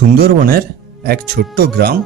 সুন্দরবনের এক ছোট্ট গ্রাম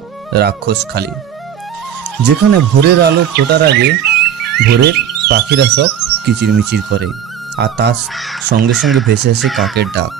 রাক্ষসখালী, যেখানে ভোরের আলো ফোটার আগে ভোরের পাখিরা সব কিচিরমিচির করে, আর তার সঙ্গে সঙ্গে ভেসে আসে কাকের ডাক।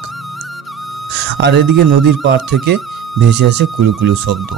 আর এদিকে নদীর পাড় থেকে ভেসে আসে কুলুকুলু শব্দ,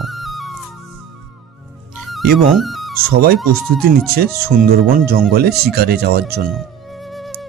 এবং সবাই প্রস্তুতি নিচ্ছে সুন্দরবন জঙ্গলে শিকারে যাওয়ার জন্য।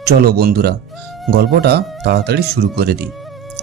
চলো বন্ধুরা, গল্পটা তাড়াতাড়ি শুরু করে দিই।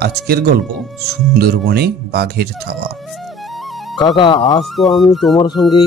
আজকের গল্প সুন্দরবনে বাঘের থাবা। কাকা, আজ তো আমি তোমার সঙ্গে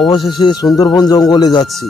অবশেষে সুন্দরবন জঙ্গলে যাচ্ছি।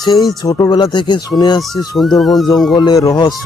সেই ছোটবেলা থেকে শুনে আসছি সুন্দরবন জঙ্গলের রহস্য।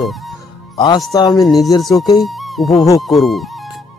আজ তা আমি নিজের চোখেই উপভোগ করব,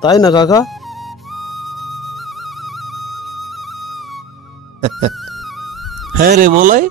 তাই না কাকা? হ্যাঁ রে মলাই,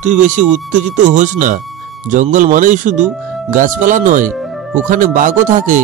তুই বেশি উত্তেজিত হোস না। জঙ্গল মানেই শুধু গাছপালা নয়, ওখানে বাঘও থাকে।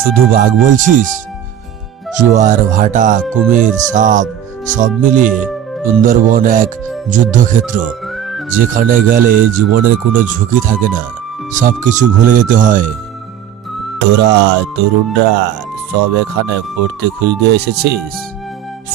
শুধু বাঘ বলছিস? জোয়ার, ভাটা, কুমির, সাপ সব মিলিয়ে সুন্দরবন এক যুদ্ধক্ষেত্র, যেখানে গেলে জীবনের কোনো ঝুঁকি থাকে না, সবকিছু ভুলে যেতে হয়। তোরা তরুণরা সব এখানে পড়তে খুঁজতে এসেছিস।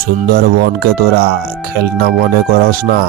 সুন্দরবনকে তোরা খেলনা মনে করস না।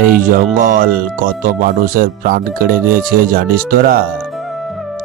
এই জঙ্গল কত মানুষের প্রাণ কেড়ে নিয়েছে জানিস তোরা?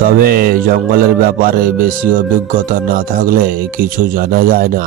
তবে জঙ্গলের ব্যাপারে বেশি অভিজ্ঞতা না থাকলে কিছু জানা যায় না।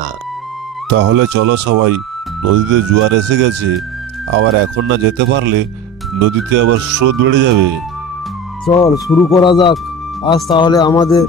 তাহলে চলো সবাই, নদীতে জোয়ার এসে গেছে, আবার এখন না যেতে পারলে নদীতে আবার স্রোত বেড়ে যাবে। চল শুরু করা যাক আজ তাহলে আমাদের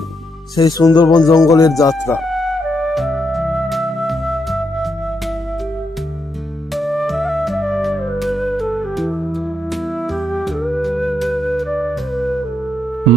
সেই সুন্দরবন জঙ্গলের যাত্রা।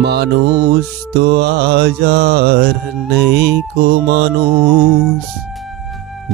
মানুষ তো আজ আর নেই কো মানুষ,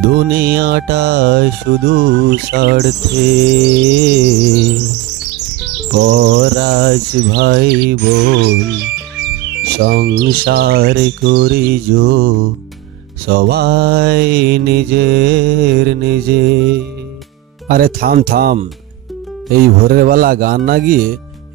দুনিয়াটা শুধু স্বার্থে। পরাজ ভাই বোন সংসার করি যো, সবাই নিজের নিজে। আরে থাম থাম, এই ভোরের বেলা গান না গিয়ে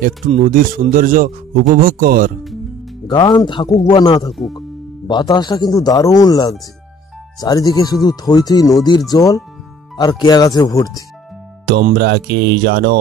একটু নদীর সৌন্দর্য উপভোগ কর। গান থাকুক বা না থাকুক, বাতাসটা কিন্তু দারুণ লাগছে। চারিদিকে শুধু থই থই নদীর জল আর কেয়া গাছে ভর্তি। তোমরা কি জানো,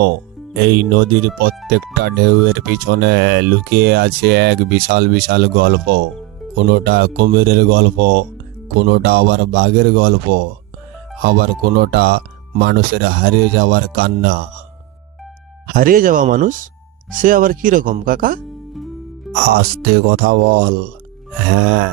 এই নদীর প্রত্যেকটা ঢেউয়ের পিছনে লুকিয়ে আছে এক বিশাল বিশাল গল্প। কোনোটা কুমিরের গল্প, কোনোটা আবার বাঘের গল্প, আবার কোনোটা মানুষের হারিয়ে যাওয়ার কান্না। হারিয়ে যাওয়া মানুষ, সে আবার কি রকম কাকা? আস্তে কথা বল। হ্যাঁ,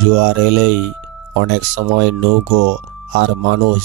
জোয়ার এলেই অনেক সময় নৌকো আর মানুষ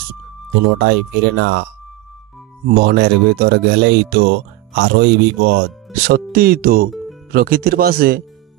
কোনোটাই ফিরে না। বনের ভেতর গেলেই তো আরোই বিপদ। সত্যিই তো, প্রকৃতির পাশে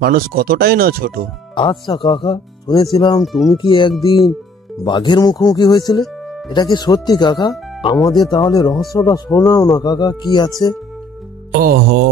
মানুষ কতটাই না ছোট। আচ্ছা কাকা, শুনেছিলাম তুমি কি একদিন বাঘের মুখোমুখি হয়েছিলে, এটা কি সত্যি কাকা? আমাদের তাহলে রহস্যটা শোনাও না কাকা, কি আছে? ওহো,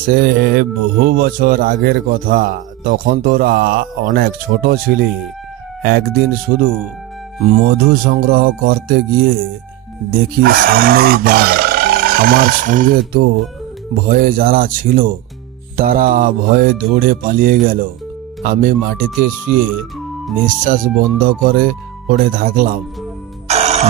সে বহু বছর আগের কথা। তখন তোরা অনেক ছোট ছিলি। একদিন শুধু মধু সংগ্রহ করতে গিয়ে দেখি সামনেই বাঘ। আমার সঙ্গে তো ভয়ে যারা ছিল তারা ভয়ে দৌড়ে পালিয়ে গেল। আমি মাটিতে শুয়ে নিঃশ্বাস বন্ধ করে পড়ে থাকলাম।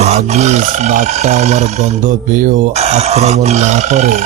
ভাগ্যিস বাঘটা আমার গন্ধ পেয়েও আক্রমণ না করে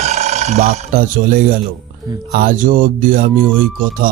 বাঘটা চলে গেল। আজও অবধি আমি ওই কথা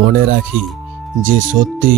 মনে রাখি যে সত্যি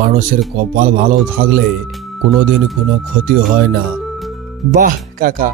মানুষের কপাল ভালো থাকলে কোনোদিন কোনো ক্ষতি হয় না। বাহ কাকা,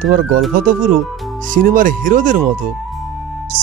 তোমার গল্প তো পুরো সিনেমার হিরোদের মতো।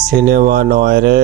সিনেমা নয় রে,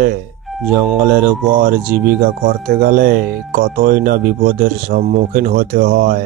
জঙ্গলের উপর জীবিকা করতে গেলে কতই না বিপদের সম্মুখীন হতে হয়।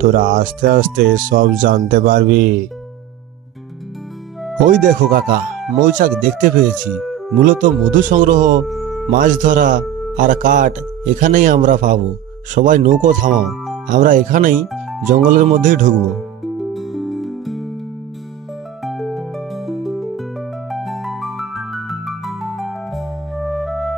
তোরা আস্তে আস্তে সব জানতে পারবি। ওই দেখো কাকা, মৌচাক দেখতে পেয়েছি। মূলত মধু সংগ্রহ, মাছ ধরা আর কাঠ এখানেই আমরা পাবো। সবাই নৌকো থামাও, আমরা এখানেই জঙ্গলের মধ্যেই ঢুকবো।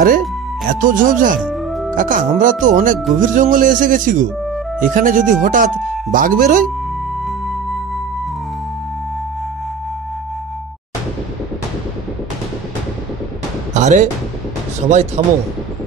আরে এত ঝোপঝাড়! কাকা, আমরা তো অনেক গভীর জঙ্গলে এসে গেছি গো। এখানে যদি হঠাৎ বাঘ বেরোয়? আরে সবাই থামো,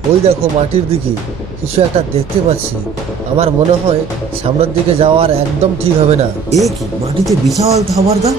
ওই দেখো মাটির দিকে কিছু একটা দেখতে পাচ্ছি। আমার মনে হয় সামনের দিকে যাওয়ার একদম ঠিক হবে না। এ কি, মাটিতে বিশাল থাবার দাগ?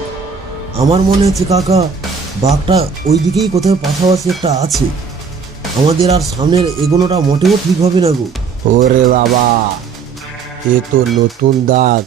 আমার মনে হচ্ছে কাকা বাঘটা ওই দিকেই কোথাও পাশাপাশি একটা আছে। আমাদের আর সামনের এগোনোটা মোটেও ঠিক হবে না গো। ওরে বাবা, এ তো নতুন দাগ,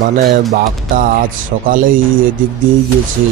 মানে বাঘটা আজ সকালেই এদিক দিয়েই গেছে।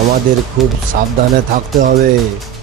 আমাদের খুব সাবধানে থাকতে হবে।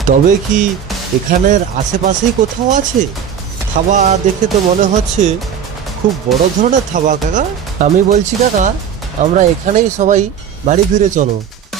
তবে কি এখানের আশেপাশেই কোথাও আছে? থাবা দেখে তো মনে হচ্ছে খুব বড় ধরনের থাবা কাকা। আমি বলছি কাকা, আমরা এখানেই সবাই বাড়ি ফিরে চলো।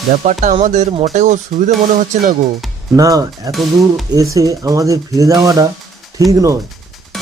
ব্যাপারটা আমাদের মোটেও সুবিধা মনে হচ্ছে না গো। না, এত দূর এসে আমাদের ফিরে যাওয়াটা ঠিক নয়।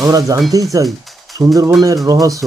আমরা জানতেই চাই সুন্দরবনের রহস্য।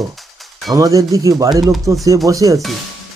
আমাদের দিকে বাড়ির লোক তো সে বসে আছে,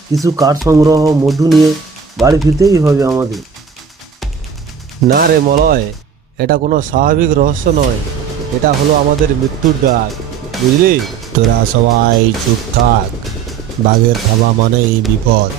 কিছু কাঠ সংগ্রহ মধু নিয়ে বাড়ি ফিরতেই হবে আমাদের। না রে মলয়, এটা কোনো স্বাভাবিক রহস্য নয়, এটা হলো আমাদের মৃত্যুর ডাক, বুঝলি? তোরা সবাই চুপ থাক। বাঘের থাবা মানেই বিপদ।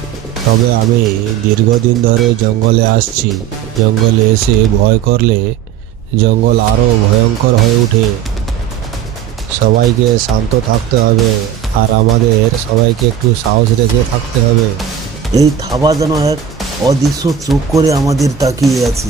তবে আমি দীর্ঘদিন ধরে জঙ্গলে আসছি। জঙ্গলে এসে ভয় করলে জঙ্গল আরও ভয়ঙ্কর হয়ে ওঠে। সবাইকে শান্ত থাকতে হবে, আর আমাদের সবাইকে একটু সাহস রেখে থাকতে হবে। এই থাবা যেন এক অদৃশ্য চোখ করে আমাদের তাকিয়ে আছে।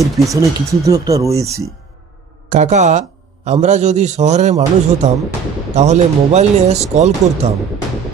এর পেছনে কিছু তো একটা রয়েছে। কাকা, আমরা যদি শহরের মানুষ হতাম তাহলে মোবাইল নিয়ে কল করতাম,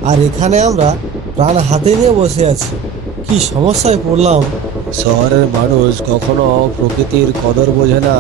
আর এখানে আমরা প্রাণ হাতে নিয়ে বসে আছি। কি সমস্যায় পড়লাম! শহরের মানুষ কখনো প্রকৃতির কদর বোঝে না,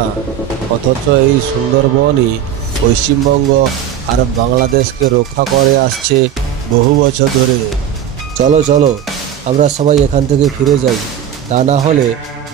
অথচ এই সুন্দরবনই পশ্চিমবঙ্গ আর বাংলাদেশকে রক্ষা করে আসছে বহু বছর ধরে। চলো চলো, আমরা সবাই এখান থেকে ফিরে যাই, তা না হলে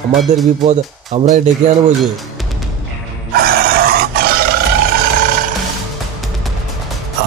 আমাদের বিপদ আমরাই ডেকে আনবো যে।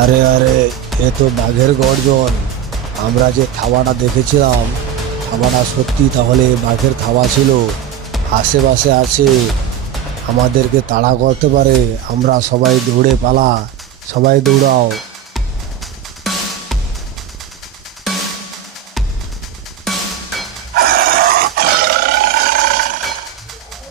আরে আরে, এ তো বাঘের গর্জন। আমরা যে থাবাটা দেখেছিলাম, থাবাটা সত্যি তাহলে বাঘের থাবা ছিল। আশেপাশে আছে, আমাদেরকে তাড়া করতে পারে। আমরা সবাই দৌড়ে পালা, সবাই দৌড়াও।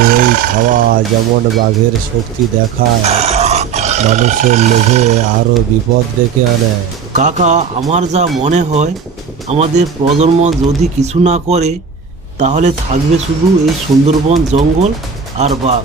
ওই খাওয়া যেমন বাঘের শক্তি দেখায়, মানুষের লোভে আরো বিপদ ডেকে আনে। কাকা, আমার যা মনে হয় আমাদের প্রজন্ম যদি কিছু না করে তাহলে থাকবে শুধু এই সুন্দরবন জঙ্গল আর বাঘ।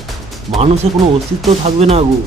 মানুষের কোনো অস্তিত্ব থাকবে না গো।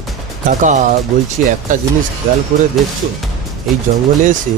কাকা বলছি, একটা জিনিস খেয়াল করে দেখছো? এই জঙ্গলে এসে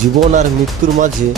জীবন আর মৃত্যুর মাঝে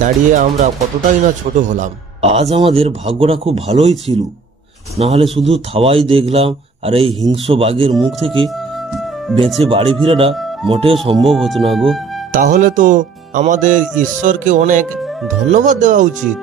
দাঁড়িয়ে আমরা কতটাই না ছোট হলাম। আজ আমাদের ভাগ্যটা খুব ভালোই ছিল, না হলে শুধু থাওয়াই দেখলাম আর এই হিংস্র বাঘের মুখ থেকে বেঁচে বাড়ি ফেরাটা মোটেও সম্ভব হতো না গো। তাহলে তো আমাদের ঈশ্বরকে অনেক ধন্যবাদ দেওয়া উচিত।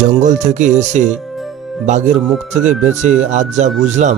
জঙ্গল থেকে এসে বাঘের মুখ থেকে বেঁচে আজ যা বুঝলাম,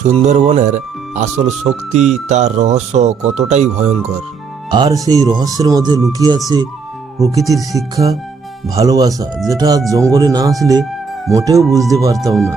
সুন্দরবনের আসল শক্তি, তার রহস্য কতটাই ভয়ঙ্কর। আর সেই রহস্যের মধ্যে লুকিয়ে আছে প্রকৃতির শিক্ষা, ভালোবাসা, যেটা জঙ্গলে না আসলে মোটেও বুঝতে পারতাম না।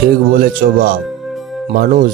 ঠিক বলেছ বাপ। মানুষ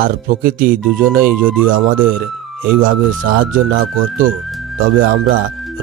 আর প্রকৃতি দুজনেই যদি আমাদের এইভাবে সাহায্য না করত, তবে আমরা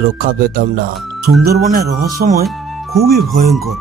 রক্ষা পেতাম না। সুন্দরবনের রহস্যময় খুবই ভয়ঙ্কর,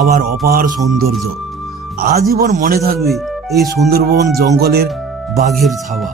আবার অপার সৌন্দর্য। আজীবন মনে থাকবে এই সুন্দরবন জঙ্গলের বাঘের থাবা।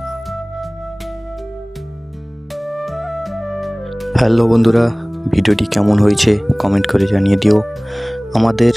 হ্যালো বন্ধুরা, ভিডিওটি কেমন হয়েছে কমেন্ট করে জানিয়ে দিও। আমাদের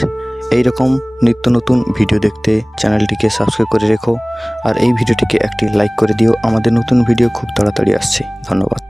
এইরকম নিত্য নতুন ভিডিও দেখতে চ্যানেলটিকে সাবস্ক্রাইব করে রেখো, আর এই ভিডিওটিকে একটি লাইক করে দিও। আমাদের নতুন ভিডিও খুব তাড়াতাড়ি আসছে। ধন্যবাদ।